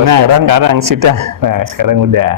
Nah, sekarang sudah. Nah, sekarang udah.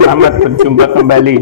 Selamat berjumpa kembali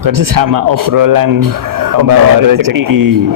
bersama obrolan Pembawa rezeki.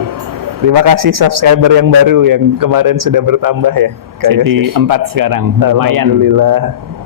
Terima kasih subscriber yang baru yang kemarin sudah bertambah ya. Jadi 4 sekarang, lumayan. Alhamdulillah.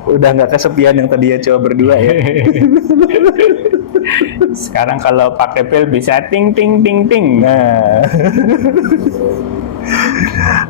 Udah nggak kesepian yang tadinya cuma berdua ya. Sekarang kalau pakai bel bisa ting ting ting ting. Nah.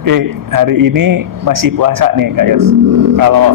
Oke, hari ini masih puasa nih Kak Yos. Kalau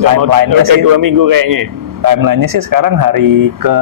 timeline-nya sih 2 minggu kayaknya. Timeline-nya sih sekarang hari ke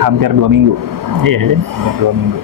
hampir 2 minggu. Iya. 2 minggu.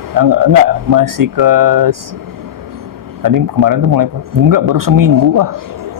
Enggak, masih ke tadi kemarin tuh mulai enggak baru seminggu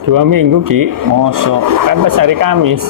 2 minggu Ki. Mosok. Kan pas hari Kamis.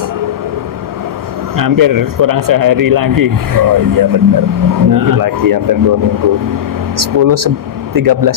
Hampir kurang sehari lagi. Oh iya benar. Nah. Lagi hampir 2 minggu. 10-13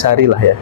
hari lah ya.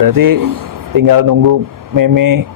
Berarti tinggal nunggu meme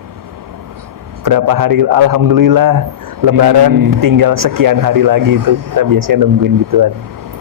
berapa hari. Alhamdulillah Lebaran tinggal sekian hari lagi itu. Kita biasanya nungguin gituan.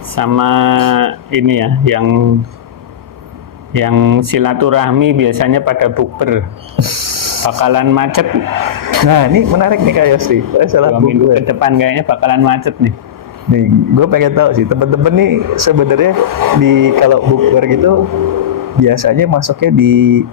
Sama ini ya, yang silaturahmi biasanya pada bukber. Bakalan macet. Nah ini menarik nih Kak Yosi. Salah 2 minggu ke depan kayaknya bakalan macet nih. Nih, gue pengen tahu sih temen-temen nih sebenarnya di kalau bukber gitu biasanya masuknya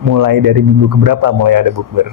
mulai dari minggu keberapa mulai ada bukber?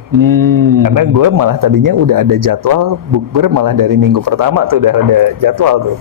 Karena gue malah tadinya udah ada jadwal bukber malah dari minggu pertama tuh udah ada jadwal tuh.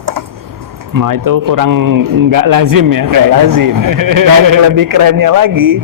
Nah itu kurang nggak lazim ya Kayak lazim. Dan lebih kerennya lagi,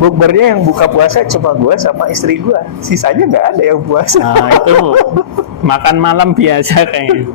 bukbernya yang buka puasa cuma gue sama istri gue. Sisanya nggak ada yang puasa. Nah itu makan malam biasa kayaknya.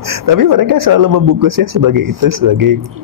Tapi mereka selalu membungkusnya sebagai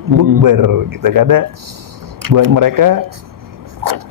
bukber gitu. Karena buat mereka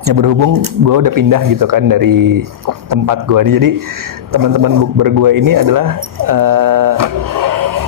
ya berhubung gue udah pindah gitu kan dari tempat gue. Jadi teman-teman bukber gue ini adalah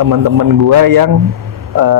teman-teman gue yang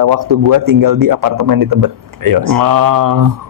waktu gue tinggal di apartemen di Tebet.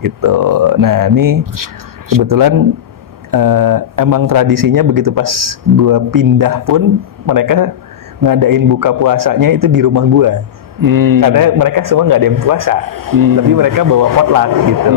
Gitu. Nah ini kebetulan emang tradisinya begitu pas gue pindah pun mereka ngadain buka puasanya itu di rumah gue. Karena mereka semua nggak ada yang puasa, tapi mereka bawa potluck gitu.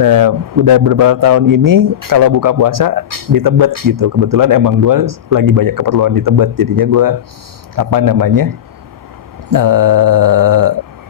Nah, udah beberapa tahun ini kalau buka puasa di Tebet gitu. Kebetulan emang gue lagi banyak keperluan di Tebet, jadinya gue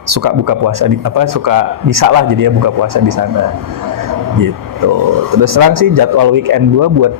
suka buka puasa suka bisa lah jadinya buka puasa di sana. Gitu. Terus terang sih jadwal weekend gue buat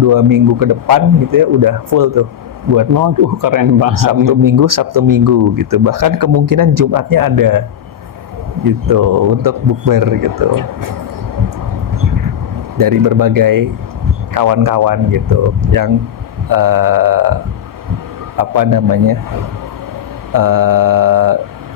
dua minggu ke depan gitu ya udah full tuh buat keren banget. Sabtu Minggu gitu. Bahkan kemungkinan Jumatnya ada gitu untuk bukber gitu. Dari berbagai kawan-kawan gitu yang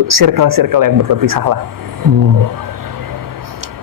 circle-circle yang berpisah lah.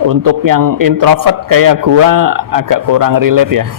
Untuk yang introvert kayak gua agak kurang relate ya.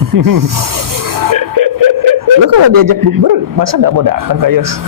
Lo kalau diajak bukber masa nggak mau datang Kak Yos?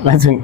Langsung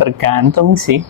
tergantung sih.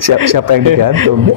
Siapa yang digantung?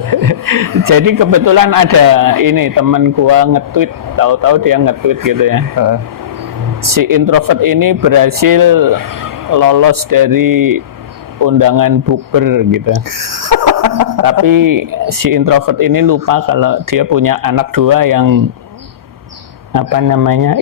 Jadi kebetulan ada ini teman gua nge-tweet, tahu-tahu dia nge-tweet gitu ya. Si introvert ini berhasil lolos dari undangan bukber gitu. Tapi si introvert ini lupa kalau dia punya anak 2 yang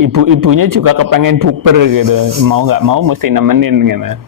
ibu-ibunya juga kepengen bukber gitu. Mau nggak mau mesti nemenin gitu.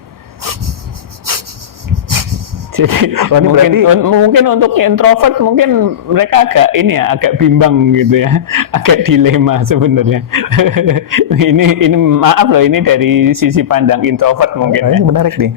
Jadi mungkin untuk introvert mungkin mereka agak bimbang gitu ya, agak dilema sebenarnya. ini maaf loh, ini dari sisi pandang introvert mungkin. Ini menarik nih.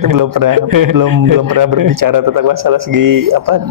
Kita belum pernah berbicara tentang masalah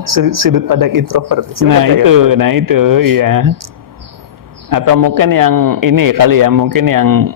sudut pandang introvert. Nah itu iya. Atau mungkin yang ini kali ya, mungkin yang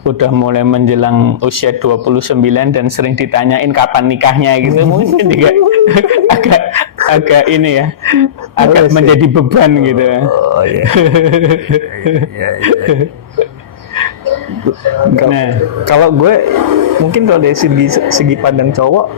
udah mulai menjelang usia 29 dan sering ditanyain kapan nikahnya gitu, mungkin juga agak ini ya, agak menjadi beban gitu. Oh iya. Nah, kalau gue mungkin kalau dari segi pandang cowok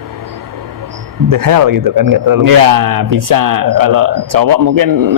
the hell gitu kan, nggak terlalu ya bisa. Kalau cowok mungkin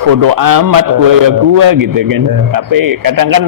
bodo amat gue gitu kan. Tapi kadang kan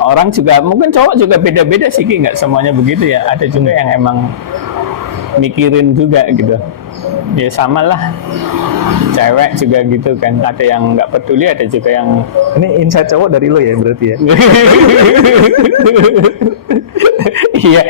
orang juga, mungkin cowok juga beda-beda sih, nggak semuanya begitu ya. Ada juga yang emang mikirin juga gitu. Ya sama lah, cewek juga gitu kan, ada yang nggak peduli, ada juga yang Ini insight cowok dari lo ya berarti ya? iya,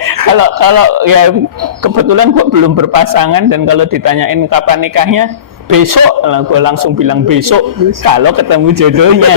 kalau ya kebetulan gue belum berpasangan, dan kalau ditanyain kapan nikahnya, besok, gue langsung bilang besok kalau ketemu jodohnya.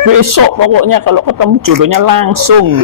Besok pokoknya kalau ketemu jodohnya langsung.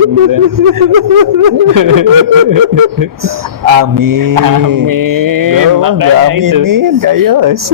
Amin. Amin. Makanya itu. Aminin, Kayos.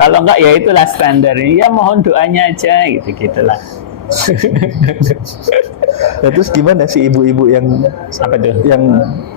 Kalau enggak ya itulah standarnya. Ya mohon doanya aja gitu-gitulah. Nah, terus gimana sih ibu-ibu yang Apa tuh?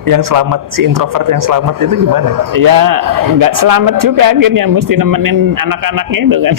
yang selamat, si introvert yang selamat itu gimana? Ya nggak selamat juga, akhirnya mesti nemenin anak-anaknya itu kan.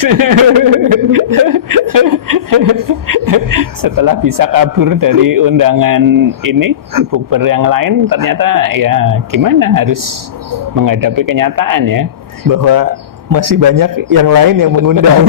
Setelah bisa kabur dari undangan ini, bukber yang lain, ternyata ya gimana, harus menghadapi kenyataan ya. Bahwa masih banyak yang lain yang mengundang.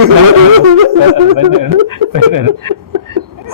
Bener.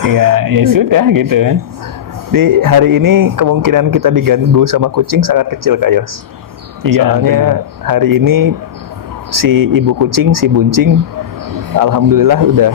Ya sudah gitu kan. Di hari ini kemungkinan kita diganggu sama kucing sangat kecil, Kayos. Iya, Soalnya hari ini si ibu kucing, si Buncing, alhamdulillah udah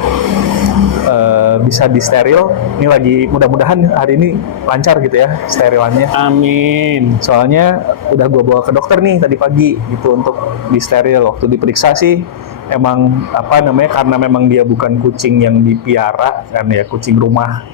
bisa disteril. Ini lagi, mudah-mudahan hari ini lancar gitu ya sterilannya. Amin. Soalnya udah gua bawa ke dokter nih tadi pagi gitu untuk disteril. Waktu diperiksa sih emang karena memang dia bukan kucing yang dipiara kan ya, kucing rumah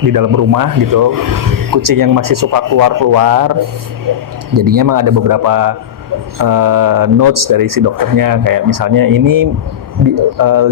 di dalam rumah gitu, kucing yang masih suka keluar, jadinya emang ada beberapa notes dari si dokternya, kayak misalnya ini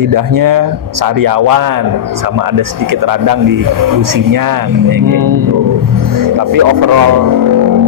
lidahnya sariawan sama ada sedikit radang di gusinya kayak gitu, tapi overall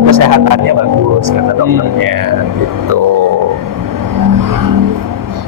kesehatannya bagus kata dokternya gitu.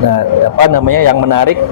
Nah, yang menarik,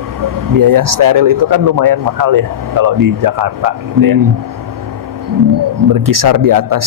biaya steril itu kan lumayan mahal ya kalau di Jakarta gitu ya. Berkisar di atas,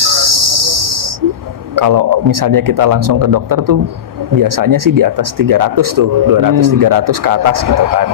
kalau misalnya kita langsung ke dokter tuh biasanya sih di atas 300 tuh, 200-300 ke atas gitu kan.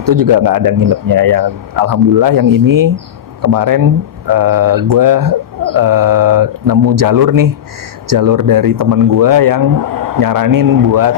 Itu juga nggak ada nginepnya. Yang alhamdulillah yang ini kemarin gue nemu jalur dari temen gue yang nyaranin buat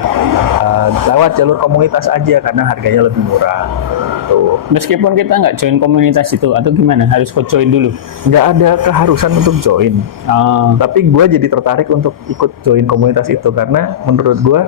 lewat jalur komunitas aja karena harganya lebih murah. Tuh. Meskipun kita nggak join komunitas itu atau gimana, harus join dulu? Nggak ada keharusan untuk join. Tapi gue jadi tertarik untuk ikut join komunitas itu karena menurut gue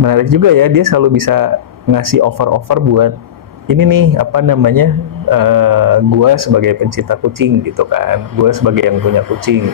menarik juga ya, dia selalu bisa ngasih offer-offer buat ini nih gue sebagai pencinta kucing gitu kan, gue sebagai yang punya kucing.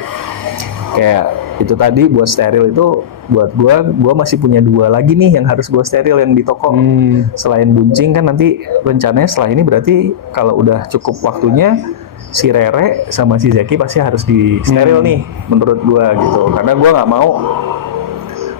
Kayak itu tadi buat steril itu buat gue masih punya 2 lagi nih yang harus gue steril yang di toko. Selain Buncing kan nanti rencananya setelah ini berarti kalau udah cukup waktunya si Rere sama si Zeki pasti harus di steril nih menurut gue gitu, karena gue nggak mau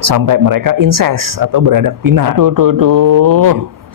sampai mereka incest atau beradak pinak.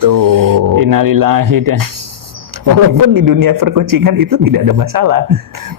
Tuh. Innalillahi dah. Walaupun di dunia perkucingan itu tidak ada masalah,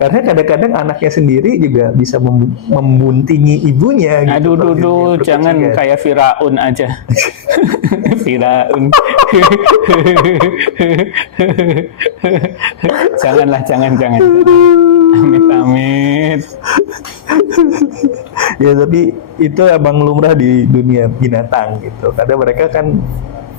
karena kadang-kadang anaknya sendiri juga bisa membuntingi ibunya. Gitu, Aduh, jangan kayak Firaun aja. Firaun. Jangan. Amit. Ya tapi itu emang lumrah di dunia binatang gitu, karena mereka kan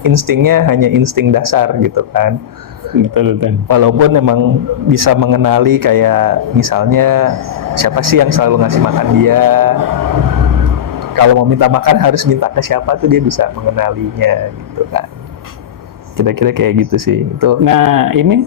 instingnya hanya insting dasar gitu kan. Betul. Walaupun emang bisa mengenali kayak misalnya siapa sih yang selalu ngasih makan dia, kalau mau minta makan harus minta ke siapa tuh dia bisa mengenalinya gitu kan. Kira-kira kayak gitu sih itu. Nah ini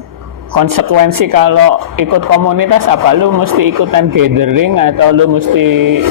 konsekuensi kalau ikut komunitas apa? Lu mesti ikutan gathering atau lu mesti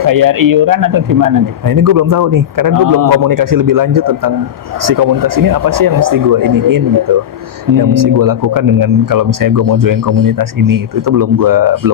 bayar iuran atau gimana nih? Nah ini gue belum tahu nih, karena gue belum komunikasi lebih lanjut tentang si komunitas ini, apa sih yang mesti gue iniin gitu, yang mesti gue lakukan dengan kalau misalnya gue mau join komunitas ini, itu belum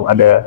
ada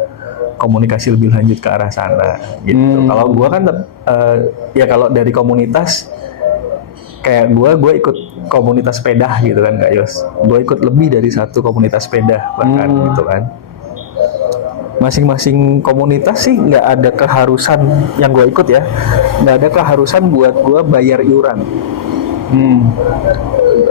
komunikasi lebih lanjut ke arah sana gitu. Kalau gue kan ya kalau dari komunitas kayak gue ikut komunitas sepeda gitu kan Kak Yos, gue ikut lebih dari 1 komunitas sepeda bahkan gitu kan. Masing-masing komunitas sih nggak ada keharusan, yang gue ikut ya nggak ada keharusan buat gue bayar iuran.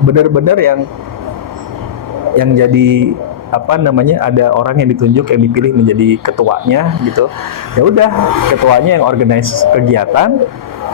Bener-bener yang jadi ada orang yang ditunjuk yang dipilih menjadi ketuanya gitu. Ya udah, ketuanya yang organize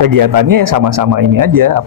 kegiatannya sama-sama ini aja,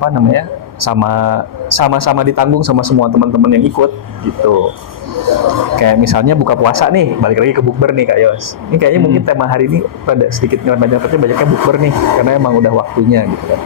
sama-sama ditanggung sama semua teman-teman yang ikut gitu. Kayak misalnya buka puasa nih, balik lagi ke bukber nih Kak Yos. Ini kayaknya mungkin tema hari ini pada sedikit banyaknya bukber nih, karena emang udah waktunya gitu kan.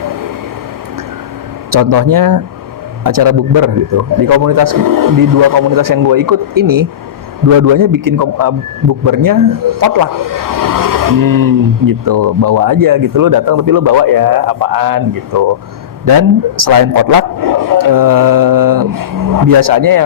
Contohnya acara bukber gitu. Di dua komunitas yang gue ikut ini, dua-duanya bikin bukbernya potluck. Gitu. Bawa aja gitu, lo datang tapi lo bawa ya apaan gitu. Dan selain potluck, biasanya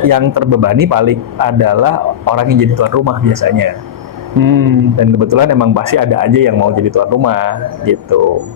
yang terbebani paling adalah orang yang jadi tuan rumah biasanya. Dan kebetulan emang pasti ada aja yang mau jadi tuan rumah gitu.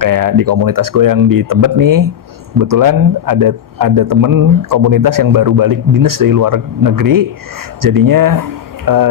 Kayak di komunitas gue yang di Tebet nih, kebetulan ada temen komunitas yang baru balik dinas dari luar negeri, jadinya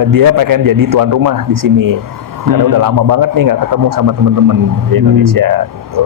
dia pengen jadi tuan rumah di sini. Karena udah lama banget nih nggak ketemu sama temen-temen di Indonesia gitu.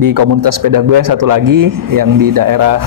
Di komunitas sepeda gue yang satu lagi yang di daerah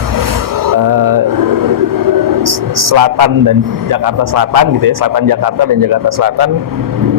selatan dan Jakarta Selatan gitu ya, selatan Jakarta dan Jakarta Selatan,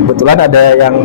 kebetulan ada yang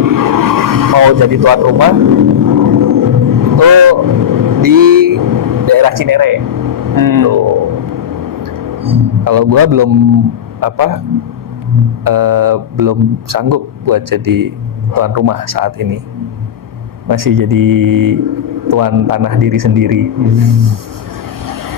mau jadi tuan rumah itu di daerah Cinere. Tuh. Kalau gue belum sanggup buat jadi tuan rumah saat ini, masih jadi tuan tanah diri sendiri.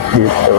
Gitu.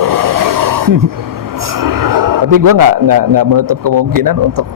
Tapi gue nggak menutup kemungkinan untuk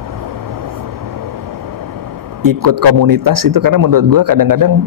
ikut komunitas itu, karena menurut gue kadang-kadang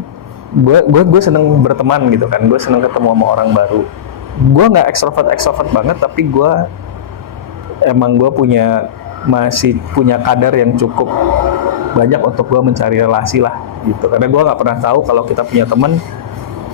gue seneng berteman gitu kan, gue seneng ketemu sama orang baru. Gue nggak ekstrovert banget, tapi gue masih punya kadar yang cukup banyak untuk gue mencari relasi lah gitu. Karena gue nggak pernah tahu kalau kita punya teman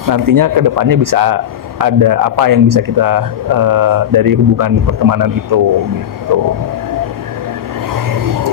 nantinya kedepannya bisa ada apa yang bisa kita dari hubungan pertemanan itu gitu.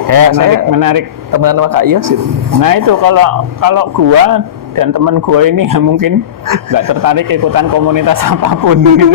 Kayak menarik temenan sama Kak Iyas gitu. Nah itu kalau gua dan teman gua ini mungkin nggak tertarik ikutan komunitas apapun gitu.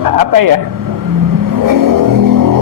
Apa ya?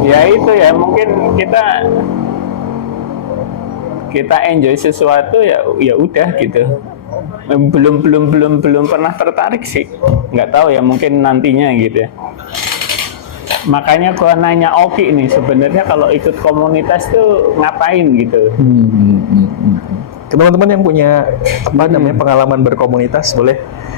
Ya itu ya, mungkin kita enjoy sesuatu ya udah gitu. Belum pernah tertarik sih, nggak tahu ya, mungkin nantinya gitu ya. Makanya gua nanya Oki nih, sebenarnya kalau ikut komunitas tuh ngapain gitu. Teman-teman yang punya pengalaman berkomunitas boleh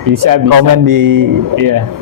bisa komen di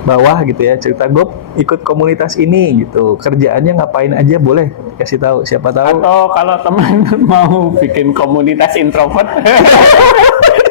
bawah gitu ya, cerita gue ikut komunitas ini gitu, kerjaannya ngapain aja, boleh kasih tahu, siapa tahu. Atau kalau teman mau bikin komunitas introvert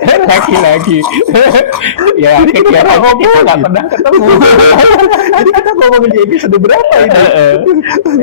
lagi ya kegiatan kita nggak pernah ketemu. Jadi kita ngomongin di episode berapa ini?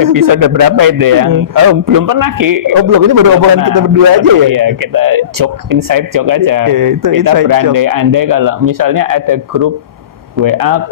Episode berapa itu yang belum pernah belum, ini baru omongan kita berdua aja ya. Iya, kita inside joke aja. Itu kita berandai-andai kalau misalnya ada grup WA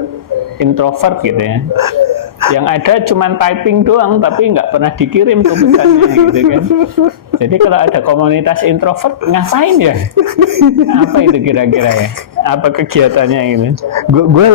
introvert gitu ya, yang ada cuman typing doang tapi nggak pernah dikirim tuh pesannya gitu kan. Jadi kalau ada komunitas introvert ngapain ya? Apa itu kira-kira ya? Apa kegiatannya gitu? Gue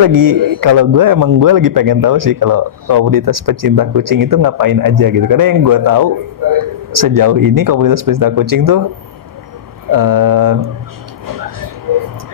lagi pengen tahu sih kalau komunitas pecinta kucing itu ngapain aja gitu. Karena yang gue tahu sejauh ini komunitas pecinta kucing tuh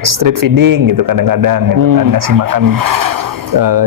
street feeding gitu kadang-kadang gitu kan, ngasih makan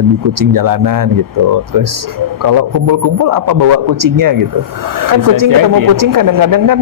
di kucing jalanan gitu. Terus kalau kumpul-kumpul apa bawa kucingnya gitu kan. Bisa kucing ketemu kucing kadang-kadang kan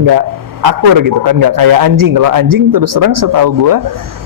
nggak akur gitu kan, nggak kayak anjing. Kalau anjing terus terang setahu gue,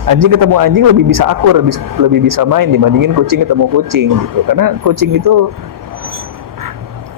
anjing ketemu anjing lebih bisa akur, lebih bisa main dibandingin kucing ketemu kucing gitu. Karena kucing itu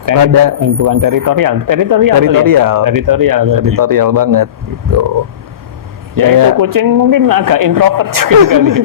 ada bukan teritorial banget gitu. Ya itu kucing mungkin agak introvert juga kali.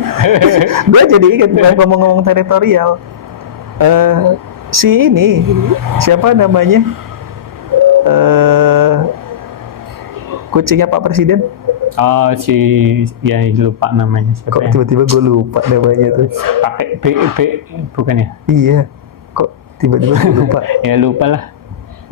Gue jadi ingat ngomong-ngomong teritorial. Si ini siapa namanya? Kucingnya Pak Presiden? Oh, lupa namanya. Siapa? Kok tiba-tiba gue lupa namanya tuh? Pakai B bukan ya? Iya. Kok tiba-tiba gue lupa? Ya lupa lah.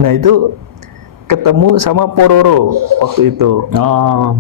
Nah itu ketemu sama Pororo waktu itu. Oh.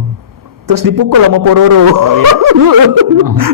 terus dipukul sama Pororo. Oh, iya?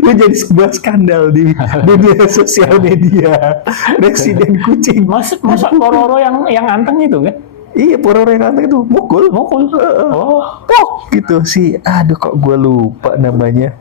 Itu jadi sebuah skandal di dunia sosial media. Presiden kucing. Masa Pororo yang anteng itu kan? Iya, Pororo yang anteng itu mukul. Oh, Pok gitu sih. Aduh, kok gue lupa namanya.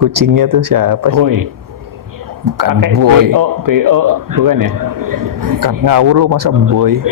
Kucingnya tuh siapa sih? Boy. Bukan Pakai Boy. BO bukan ya? Bukan, ngawur lu, masa Boy.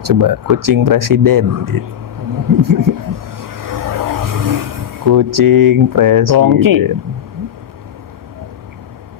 Coba kucing presiden gitu. Kucing presiden. Bongki.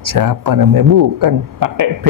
Siapa namanya? Bukan. Pakai B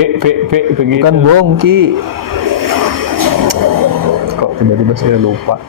begitu. Bukan Bongki. Kok tiba-tiba saya lupa.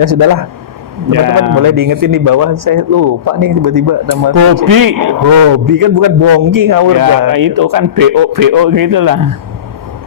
Ya sudahlah. Teman-teman boleh diingetin di bawah, saya lupa nih tiba-tiba nama Bobby kan, bukan Bongki, ngawur ya, itu kan BO gitu lah.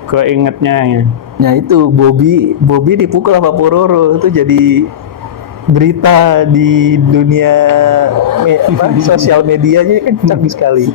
Gue ingetnya ya. Nah itu Bobby dipukul sama Pororo, itu jadi berita di dunia sosial medianya kan canggih sekali.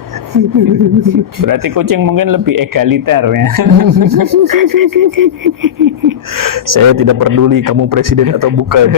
Berarti kucing mungkin lebih egaliter ya. Saya tidak peduli kamu presiden atau bukan,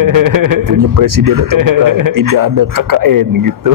punya presiden atau bukan, tidak ada KKN gitu.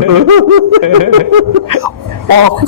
Oh.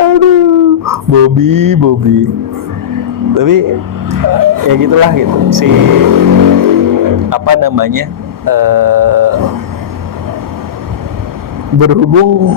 Aduh, Bobby. Tapi ya gitulah gitu. Si apa namanya? Berhubung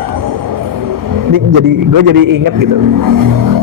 gue jadi inget gitu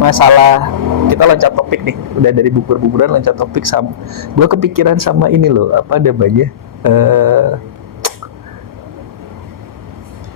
masalah, kita loncat topik nih, udah dari bubur-buburan loncat topik sama gue kepikiran sama ini loh, apa namanya,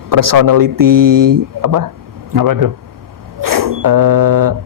personality apa tuh?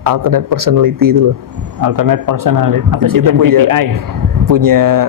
Alternate personality itu loh. Alternate personality apa sih? Kita punya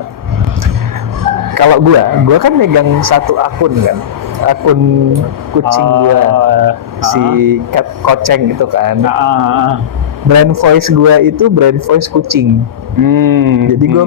kalau gue kan megang satu akun kan, akun kucing gue, si Cat Koceng itu kan. Brand voice gue itu brand voice kucing. Jadi gue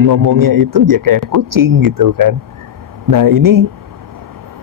ngomongnya itu ya kayak kucing gitu kan. Nah ini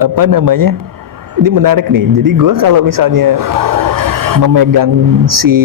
apa namanya? Ini menarik nih. Jadi gue kalau misalnya memegang si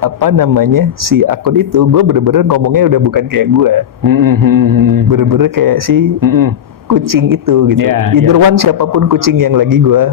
apa namanya si akun itu, gue bener-bener ngomongnya udah bukan kayak gue, bener-bener kayak si kucing itu gitu. Either one, siapapun kucing yang lagi gue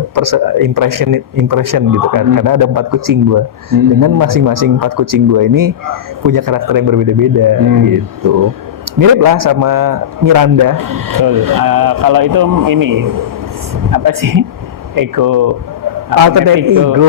impression gitu kan, karena ada 4 kucing gue, dengan masing-masing 4 kucing gue ini punya karakter yang berbeda-beda gitu. Mirip lah sama Miranda. Kalau itu ini apa sih? Alter ego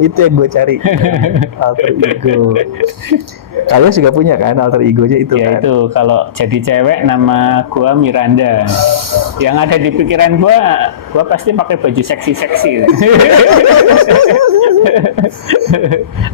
itu yang gue cari. Alter ego. Kalian juga punya kan alter egonya itu ya, kan? Itu kalau jadi cewek nama gua Miranda. Yang ada di pikiran gua pasti pakai baju seksi-seksi.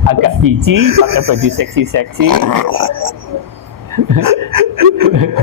Agak biji, pakai baju seksi-seksi.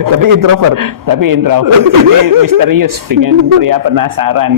Tapi introvert. Jadi misterius, bikin pria penasaran.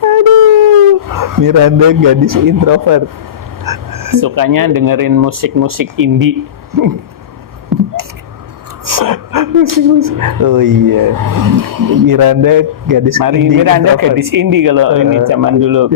Aduh, Miranda gadis introvert. Sukanya dengerin musik indie. Oh iya, Miranda gadis indie. Miranda gadis indie kalau ini zaman dulu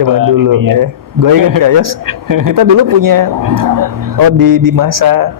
ya. Gue ingat guys, kita dulu punya di masa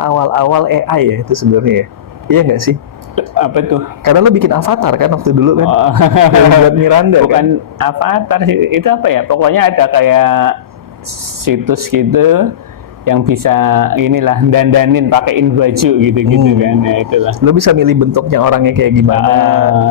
awal-awal AI ya itu sebenarnya ya. Iya nggak sih? Apa tuh? Karena lo bikin avatar kan waktu dulu kan. Buat Miranda. Bukan kan? Avatar itu apa ya? Pokoknya ada kayak situs gitu yang bisa inilah dandanin pakein baju gitu-gitu kan. Ya itulah. Lo bisa milih bentuknya orangnya kayak gimana.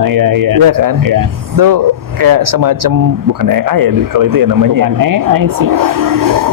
Iya kan? Iya. Itu kayak semacam, bukan AI ya kalau itu ya namanya. Bukan AI sih.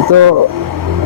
Itu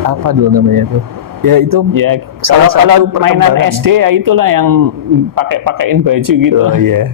apa dulu namanya tuh? Ya itu ya, kalau mainan SD ya itulah yang pakein baju gitu. Oh iya.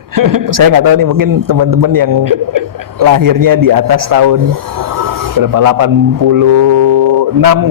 Saya nggak tahu nih, mungkin teman-teman yang lahirnya di atas tahun berapa, 86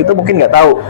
gitu mungkin nggak tahu.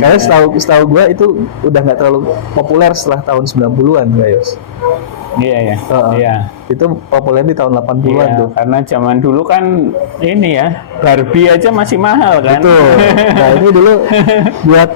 Karena setahu gue itu udah nggak terlalu populer setelah tahun 90-an guys. Iya. Itu populer di tahun 80-an tuh. Karena zaman dulu kan ini ya, Barbie aja masih mahal kan. Betul. Nah ini dulu buat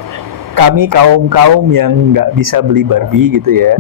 kami kaum yang nggak bisa beli Barbie gitu ya,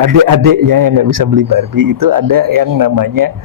adik-adiknya yang nggak bisa beli Barbie, itu ada yang namanya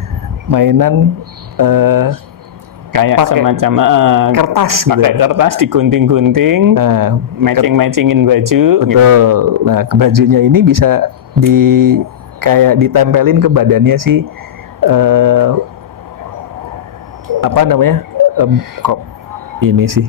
mainan kayak pakai semacam kertas gitu. pakai kertas digunting-gunting, Nah, matching-matchingin baju. betul. Gitu. Nah, ke bajunya ini bisa kayak ditempelin ke badannya si apa namanya? Kok ini sih?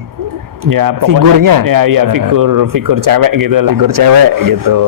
Ya Figurnya. Ya figur cewek gitu lah. Figur cewek gitu.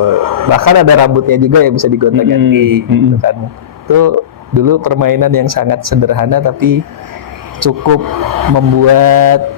Bahkan ada rambutnya juga yang bisa digonta-ganti gitu kan. Itu dulu permainan yang sangat sederhana tapi cukup membuat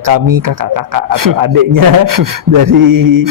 kami kakak-kakak atau adiknya dari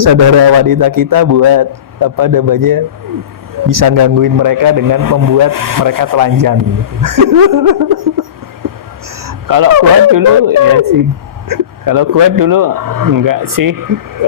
saudara wanita kita buat apa namanya bisa gangguin mereka dengan membuat mereka telanjang. Kalau gua dulu ya sih. Kalau gua dulu enggak sih.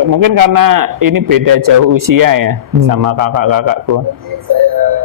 Mungkin karena ini beda jauh usia ya sama kakak-kakak gua.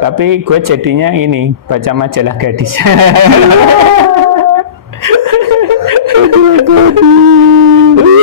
Tapi gua jadinya ini baca majalah gadis.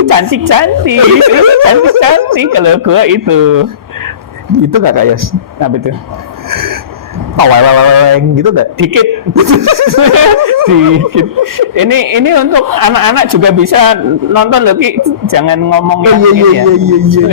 Cantik-cantik kalau gua itu. Itu nggak kayak Apa itu? gitu nggak? Dikit. Dikit. Ini untuk anak-anak juga bisa nonton loh, Ki. Jangan ngomong yang ini ya. Iya.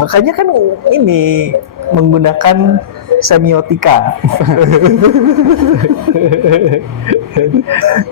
Makanya kan ini menggunakan semiotika.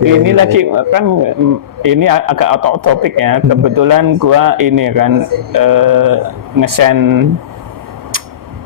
Ini lagi kan ini agak out of topic ya. Kebetulan gua ini kan nge-send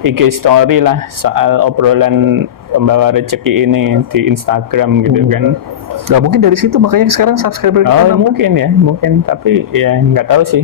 IG story lah soal obrolan pembawa rezeki ini di Instagram gitu kan. Gak mungkin dari situ, makanya sekarang subscriber kita mungkin ya, mungkin, tapi ya nggak tahu sih.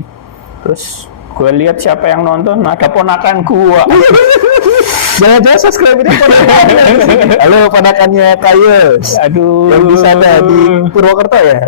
Terus gue lihat siapa yang nonton, ada ponakan gua. Jangan-jangan subscribernya ponakannya. Halo, ponakannya Kayus. Aduh. Yang di sana di Purwokerto ya?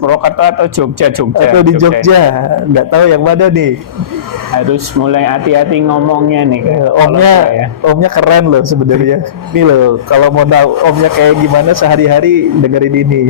Purwokerto atau Jogja? Atau di Jogja. Nggak tahu yang mana nih. Harus mulai hati-hati ngomongnya nih. Omnya keren loh sebenarnya. Nih loh, kalau mau tahu omnya kayak gimana sehari-hari, dengerin ini.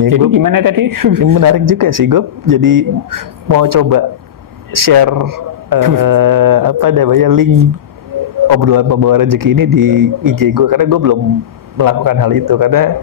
Jadi gimana tadi? Ini menarik juga sih, gue jadi mau coba share apa namanya link obrolan pembawa rezeki ini di IG gue, karena gue belum melakukan hal itu, karena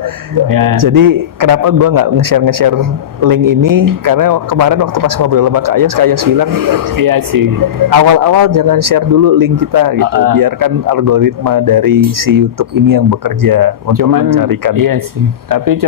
jadi kenapa gue nggak nge-share link ini, karena kemarin waktu pas ngobrol sama Kak Ayos bilang iya sih, awal-awal jangan share dulu link kita gitu, biarkan algoritma dari si YouTube ini yang bekerja untuk mencarikan. Iya sih, tapi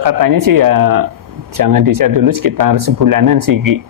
katanya sih ya jangan di-share dulu sekitar sebulanan sih, Ki.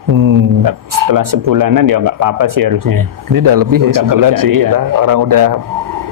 Setelah sebulanan ya nggak apa-apa sih harusnya. Ini udah lebih ya, sebulan sih kita, orang udah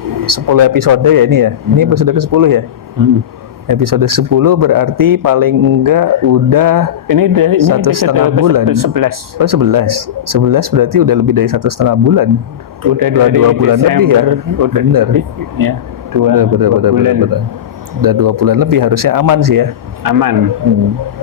10 episode ya ini ya. Ini episode ke-10 ya? Episode 10 berarti paling enggak udah ini 1,5 bulan. 11. Oh 11. 11 berarti udah lebih dari 1,5 bulan. Udah 2 bulan lebih ya? Udah bener. Ya, 2 bulan. Udah 2 bulan lebih, harusnya aman sih ya. Aman.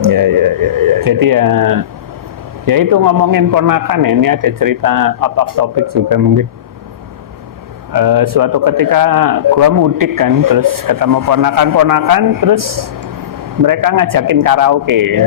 Ya. Jadi ya itu ngomongin ponakan ya, ini ada cerita out of topic juga mungkin. Suatu ketika gua mudik kan, terus ketemu ponakan-ponakan, terus mereka ngajakin karaoke.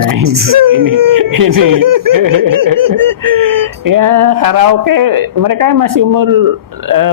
ini ya karaoke, mereka masih umur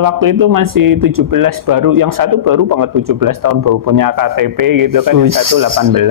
waktu itu masih 17 baru, yang satu baru banget 17 tahun, baru punya KTP gitu kan, yang satu 18.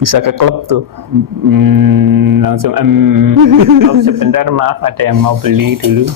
Bisa ke klub tuh. Langsung sebentar, maaf ada yang mau beli dulu.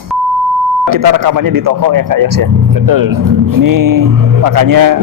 Kita rekamannya di toko ya Kak Yos ya? Betul. Ini makanya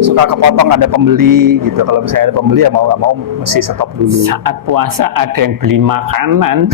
suka kepotong ada pembeli gitu. Kalau misalnya ada pembeli ya mau nggak mau mesti stop dulu. Saat puasa ada yang beli makanan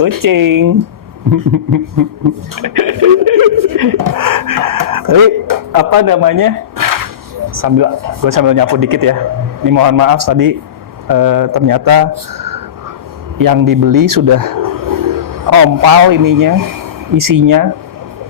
kucing. Tapi apa namanya? Gue sambil nyapu dikit ya. Ini mohon maaf tadi ternyata yang dibeli sudah rompal isinya,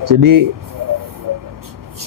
jadi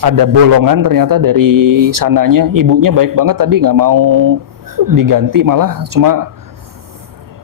ada bolongan ternyata dari sananya. Ibunya baik banget tadi, nggak mau diganti, malah cuma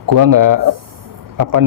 gua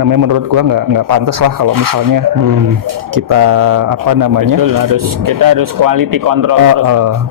menurut gua nggak pantas lah kalau misalnya kita Betul, kita harus quality control.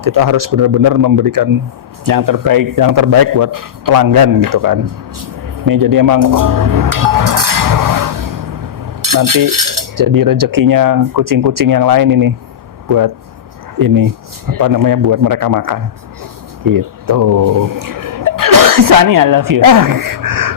Kita harus benar-benar memberikan yang terbaik buat pelanggan gitu kan. Nih jadi emang nanti jadi rezekinya kucing-kucing yang lain ini buat ini apa namanya buat mereka makan gitu. Sunny, I love you.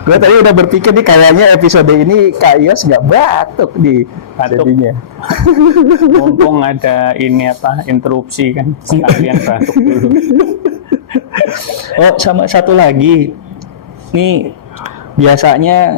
Gue tadi udah berpikir nih kayaknya episode ini Kak Yos nggak batuk di jadinya. Mumpung ada ini apa interupsi kan, sekalian batuk dulu. Oh, sama satu lagi. Nih biasanya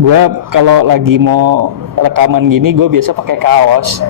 gue kalau lagi mau rekaman gini gue biasa pakai kaos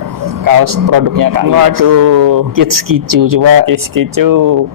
produknya Kak Yos. Waduh, Kids Kicu, coba Kids Kicu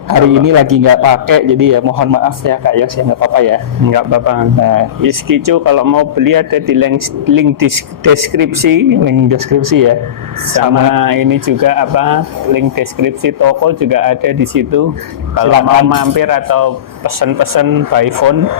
hari ini lagi nggak pakai, jadi ya mohon maaf ya Kak Yos ya, nggak apa-apa ya. nggak apa-apa. Nah, Kids Kicu kalau mau beli ada di link deskripsi. link deskripsi ya. Sama ini juga apa link deskripsi toko juga ada di situ. Kalau mau Silakan. mampir atau pesen-pesen by phone.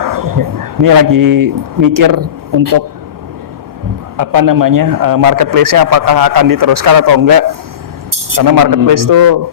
Ini lagi mikir untuk apa namanya marketplace-nya apakah akan diteruskan atau enggak, karena marketplace itu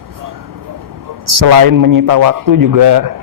selain menyita waktu juga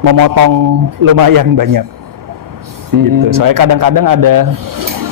memotong lumayan banyak gitu. Soalnya kadang-kadang ada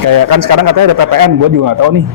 kayak kan sekarang katanya ada PPN, gue juga nggak tahu nih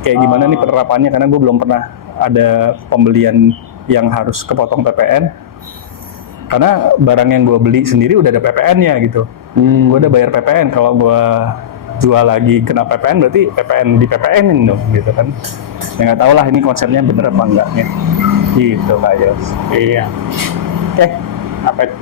kayak gimana nih penerapannya, karena gue belum pernah ada pembelian yang harus kepotong PPN, karena barang yang gue beli sendiri udah ada PPN-nya gitu. Gue udah bayar PPN, kalau gue jual lagi kena PPN berarti PPN di PPN-in dong gitu kan. Ya nggak tahu lah ini konsepnya bener apa enggaknya gitu Kak Yos. Iya. Apa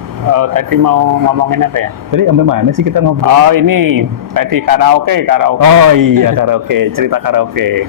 tadi mau ngomongin apa ya? Tadi sampai mana sih kita ngobrol? Oh ini tadi karaoke. Oh iya, karaoke, cerita karaoke.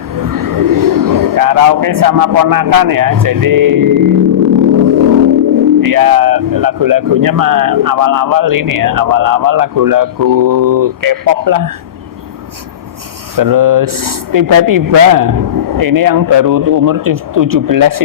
Karaoke sama ponakan ya. Jadi ya lagu-lagunya mah awal-awal ini ya, awal-awal lagu-lagu K-pop lah. Terus tiba-tiba ini yang baru umur 17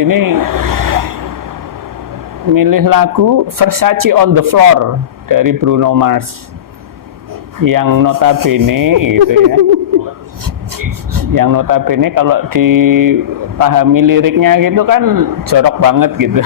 ini milih lagu Versace on the Floor dari Bruno Mars yang notabene gitu ya. Yang notabene kalau dipahami liriknya gitu kan jorok banget gitu.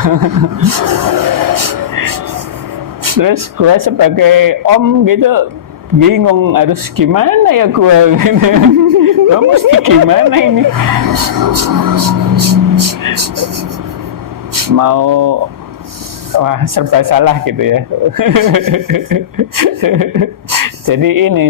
Terus gue sebagai om gitu bingung harus gimana ya gue gitu. Gue mesti gimana ini, mau wah serba salah gitu ya.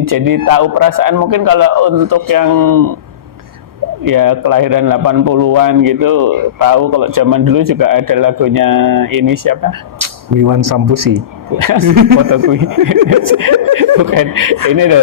Jadi tahu perasaan mungkin kalau untuk yang ya kelahiran 80-an gitu tahu kalau zaman dulu juga ada lagunya ini siapa? Wiwan Sampusi. Foto gue. Bukan ini loh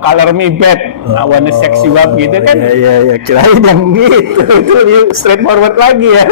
Color Me Bad, I Wanna Sex You Up gitu kan. Iya, kirain yang gitu. Itu straightforward lagi ya.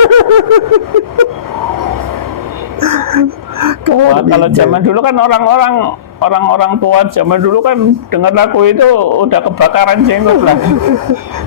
Wah, kalau zaman dulu kan orang-orang tua zaman dulu kan dengar lagu itu udah kebakaran jenggot lah.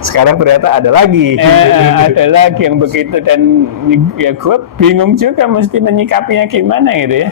Sekarang ternyata ada lagi. Ada lagi yang begitu dan ya gue bingung juga mesti menyikapinya gimana gitu ya.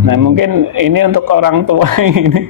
Nah mungkin ini untuk orang tua ini,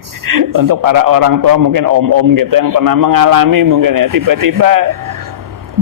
untuk para orang tua mungkin om-om gitu yang pernah mengalami mungkin ya tiba-tiba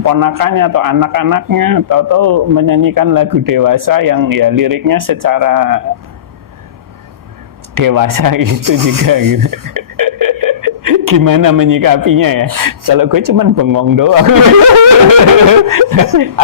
ponakannya atau anak-anaknya atau menyanyikan lagu dewasa yang ya liriknya secara dewasa itu juga gitu. Gimana menyikapinya ya? Kalau gue cuman bengong doang.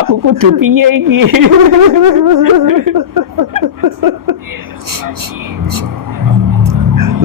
Aku kudu piye iki.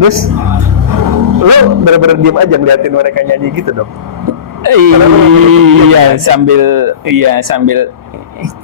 Terus lo bener-bener diem aja ngeliatin mereka nyanyi gitu dong? Iya sambil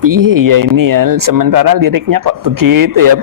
iya ini ya sementara liriknya kok begitu ya.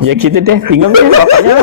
Ya gitu deh, bingung deh pokoknya.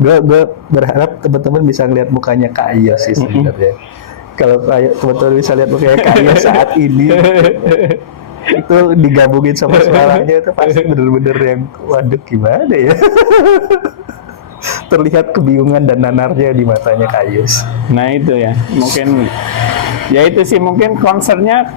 Gue berharap teman-teman bisa ngeliat mukanya Kak Yos sih sebenarnya. Kalau teman-teman bisa lihat mukanya Kak Yos saat ini, itu digabungin sama suaranya itu pasti bener-bener yang waduh gimana ya. Terlihat kebingungan dan nanarnya di matanya Kak Yos. Nah itu ya, mungkin ya itu sih mungkin konsernya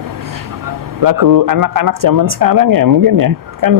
lagu anak-anak zaman sekarang ya mungkin ya kan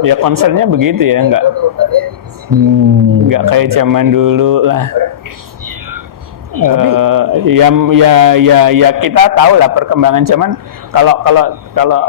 ya konsernya begitu ya nggak kayak zaman dulu lah. Ya kita tahu lah perkembangan zaman. Kalau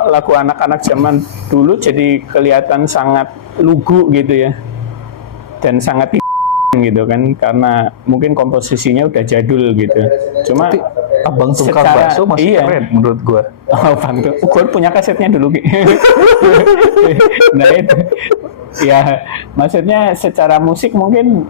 lagu anak-anak zaman dulu jadi kelihatan sangat lugu gitu ya dan sangat gitu kan, karena mungkin komposisinya udah jadul gitu. Cuma tapi Abang Tukang Bakso masih keren menurut gue. Oh, Bang tuh, gue punya kasetnya dulu. Nah itu, ya maksudnya secara musik mungkin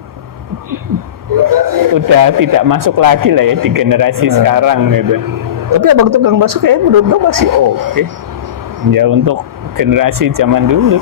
udah tidak masuk lagi lah ya di generasi sekarang gitu. Tapi Abang Tukang Bakso kayaknya menurut gue masih oke. Ya untuk generasi zaman dulu.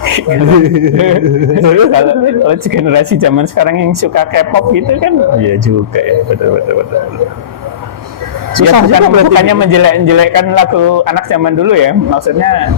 Kalau generasi zaman sekarang yang suka K-pop gitu kan, Iya juga ya, betul. ya bukannya menjelek-jelekkan lagu anak zaman dulu ya, maksudnya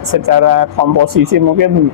secara komposisi mungkin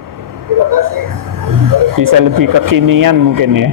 bisa lebih kekinian mungkin ya.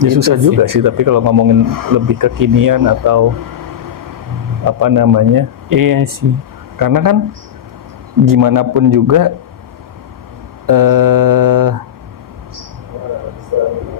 Ya susah Itu juga sih, tapi kalau ngomongin lebih kekinian atau apa namanya, Iya sih. karena kan gimana pun juga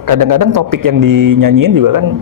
kadang-kadang topik yang dinyanyiin juga kan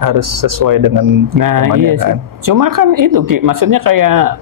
harus sesuai dengan Nah temannya iya sih. Cuma kan itu Ki, maksudnya kayak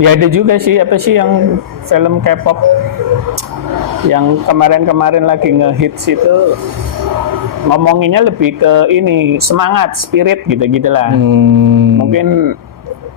ya ada juga sih apa sih yang film K-pop yang kemarin lagi ngehits itu ngomonginnya lebih ke ini semangat, spirit gitu lah. Mungkin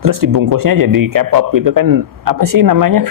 terus dibungkusnya jadi K-pop itu kan apa sih namanya?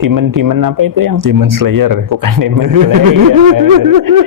Demon apa itu yang Demon Slayer. bukan Demon Slayer.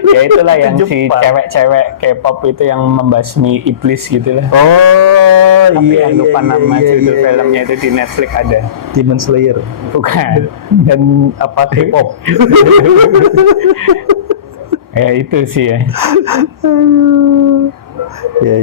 Ya itulah yang si Jepang. cewek-cewek K-pop itu yang membasmi iblis gitu lah. Oh Tapi iya, yang lupa nama judul iya. filmnya itu di Netflix ada. Demon Slayer Bukan. dan apa K-pop. Ya itu sih ya. Ya.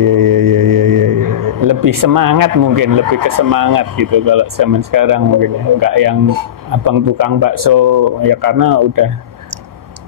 Lebih semangat mungkin, lebih ke semangat gitu kalau zaman sekarang mungkin ya. Enggak yang abang tukang bakso ya karena udah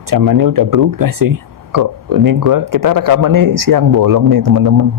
zamannya udah berubah sih. Kok ini kita rekaman nih siang bolong nih teman-teman,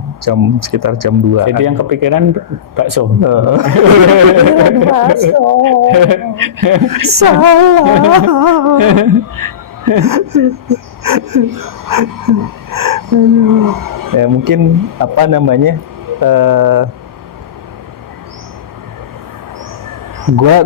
sekitar jam 2. Jadi yang kepikiran bakso. Salah. Ya mungkin apa namanya, gua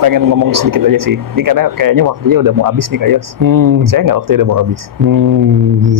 pengen ngomong sedikit aja sih. Ini karena kayaknya waktunya udah mau habis nih Kak Yos. Saya nggak waktunya udah mau habis.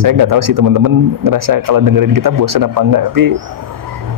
Saya nggak tahu sih teman-teman ngerasa kalau dengerin kita bosan apa enggak. Tapi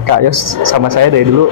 Kak Yos sama saya dari dulu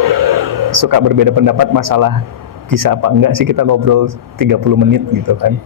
suka berbeda pendapat masalah bisa apa enggak sih kita ngobrol 30 menit gitu kan.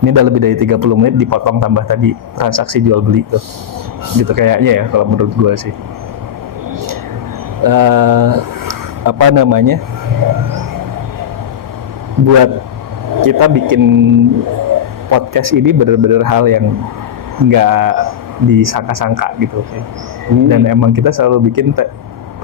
Ini udah lebih dari 30 menit dipotong tambah tadi transaksi jual beli tuh. Gitu kayaknya ya kalau menurut gua sih. Apa namanya? Buat kita bikin podcast ini benar-benar hal yang nggak disangka-sangka gitu. Dan emang kita selalu bikin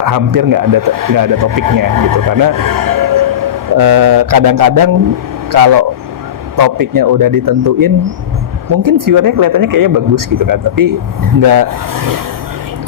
hampir nggak ada topiknya gitu karena kadang-kadang kalau topiknya udah ditentuin mungkin viewernya kelihatannya kayaknya bagus gitu kan, tapi nggak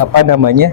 apa namanya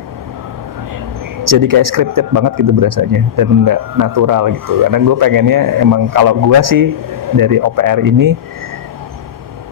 jadi kayak scripted banget gitu berasanya dan nggak natural gitu. Karena gue pengennya emang kalau gue sih dari OPR ini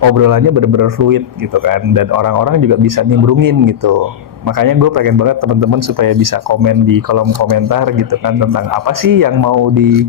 obrolannya bener-bener fluid gitu kan, dan orang-orang juga bisa nimbrungin gitu. Makanya gue pengen banget teman-teman supaya bisa komen di kolom komentar gitu kan tentang apa sih yang mau di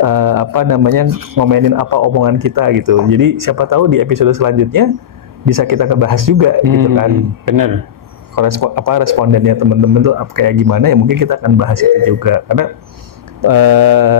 apa namanya ngomenin apa omongan kita gitu. Jadi siapa tahu di episode selanjutnya bisa kita ngebahas juga gitu kan. Bener. Respondennya teman-teman tuh kayak gimana ya, mungkin kita akan bahas itu juga karena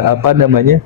apa namanya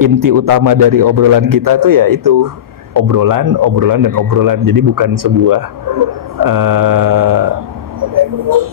inti utama dari obrolan kita tuh ya itu obrolan. Jadi bukan sebuah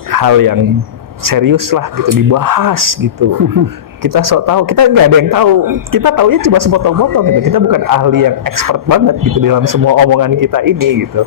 hal yang serius lah gitu dibahas gitu. Kita sok tahu, kita nggak ada yang tahu, kita taunya cuma sepotong-potong gitu. Kita bukan ahli yang expert banget gitu dalam semua omongan kita ini gitu.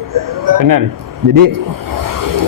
Benar. Jadi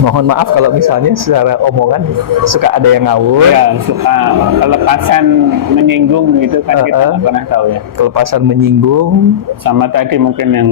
mohon maaf kalau misalnya secara omongan suka ada yang ngawur. Ya, suka kelepasan menyinggung gitu kan kita nggak pernah tahu ya. Kelepasan menyinggung. Sama tadi mungkin yang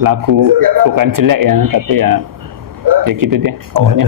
lagu bukan jelek ya, tapi ya gitu deh. Pokoknya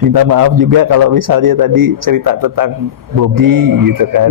minta maaf juga kalau misalnya tadi cerita tentang Bobby gitu kan,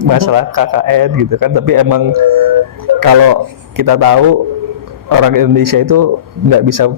masalah KKN gitu kan. Tapi emang kalau kita tahu orang Indonesia itu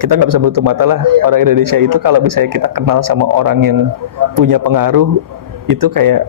kita nggak bisa menutup mata lah. Orang Indonesia itu kalau misalnya kita kenal sama orang yang punya pengaruh, itu kayak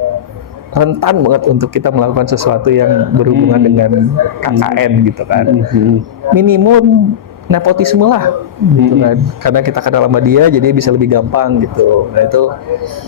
rentan banget untuk kita melakukan sesuatu yang berhubungan dengan KKN gitu kan. Minimum nepotisme lah gitu kan, karena kita kenal sama dia jadi bisa lebih gampang gitu. Nah itu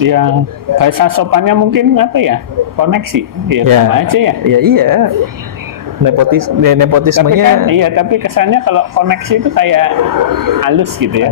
yang bahasa sopannya mungkin apa ya, koneksi ya, sama aja ya. Ya iya, nepotismenya. Tapi kesannya kalau koneksi itu kayak halus gitu ya,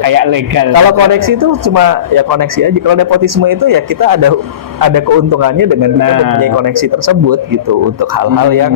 kayak legal. Kalau koneksi itu cuma ya koneksi aja. Kalau nepotisme itu ya kita ada keuntungannya dengan kita mempunyai koneksi tersebut gitu untuk hal-hal yang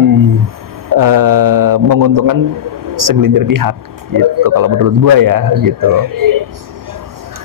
menguntungkan segelintir pihak gitu kalau menurut gua ya gitu.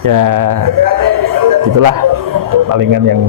Ya itulah palingan yang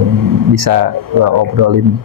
bisa gua obrolin.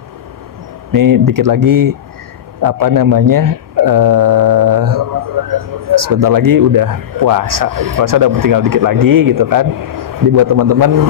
Nih dikit lagi sebentar lagi udah puasa udah tinggal dikit lagi gitu kan. Jadi buat teman-teman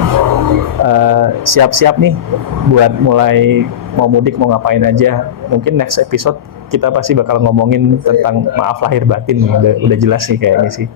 siap-siap nih buat mulai mau mudik, mau ngapain aja. Mungkin next episode kita pasti bakal ngomongin tentang maaf lahir batin. Udah jelas nih kayaknya sih.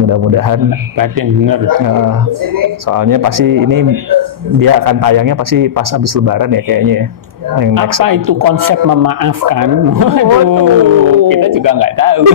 Mudah-mudahan batin bener. Soalnya pasti ini dia akan tayangnya pasti pas habis lebaran ya kayaknya ya. Apa itu konsep memaafkan? Waduh, kita juga nggak tahu.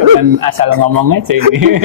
Cuman asal ngomong aja ini.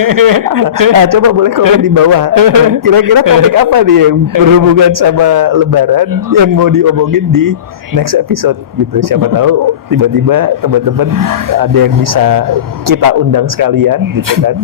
Coba boleh komen di bawah. Kira-kira topik apa nih yang berhubungan sama lebaran yang mau diomongin di next episode gitu. Siapa tahu tiba-tiba teman-teman ada yang bisa kita undang sekalian gitu kan.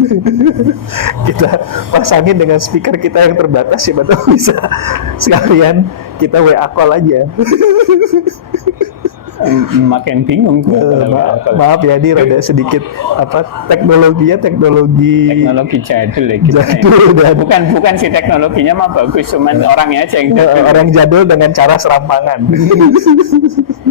Kita pasangin dengan speaker kita yang terbatas, siapa tahu bisa sekalian kita WA call aja. Makin bingung maaf ya, ini rada sedikit teknologi jadul ya gitu. Bukan si teknologinya mah bagus, cuman orangnya aja yang jadul. Orang jadul dengan cara serampangan.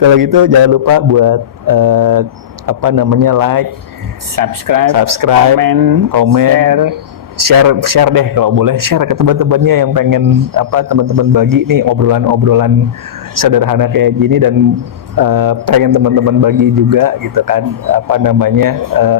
Kalau gitu jangan lupa buat like, subscribe, komen, share deh kalau boleh, share ke teman-temannya yang pengen teman-teman bagi nih obrolan sederhana kayak gini, dan pengen teman-teman bagi juga gitu kan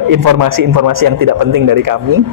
informasi-informasi yang tidak penting dari kami.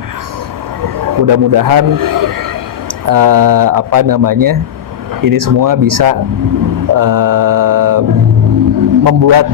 Mudah-mudahan ini semua bisa membuat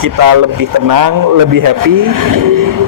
kita lebih tenang, lebih happy.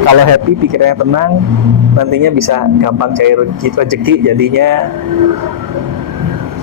Kalau happy, pikirannya tenang, nantinya bisa gampang cair rezeki, jadinya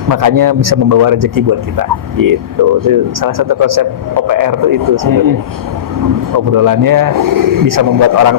makanya bisa membawa rezeki buat kita gitu. Itu salah satu konsep OPR tuh itu sebenarnya. Obrolannya bisa membuat orang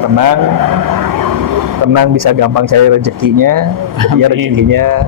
tenang, bisa gampang cair rezekinya, ya rezekinya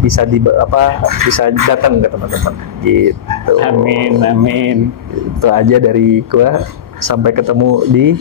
bisa bisa datang ke teman-teman gitu. Amin. Itu aja dari gua. Sampai ketemu di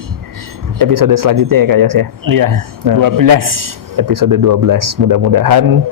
episode selanjutnya ya Kak Yas ya. Iya, 12. Episode 12. Mudah-mudahan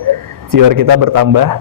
viewer kita bertambah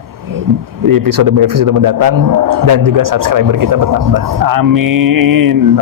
di episode mendatang, dan juga subscriber kita bertambah. Amin.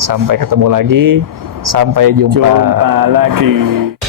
Sampai ketemu lagi. Sampai jumpa lagi.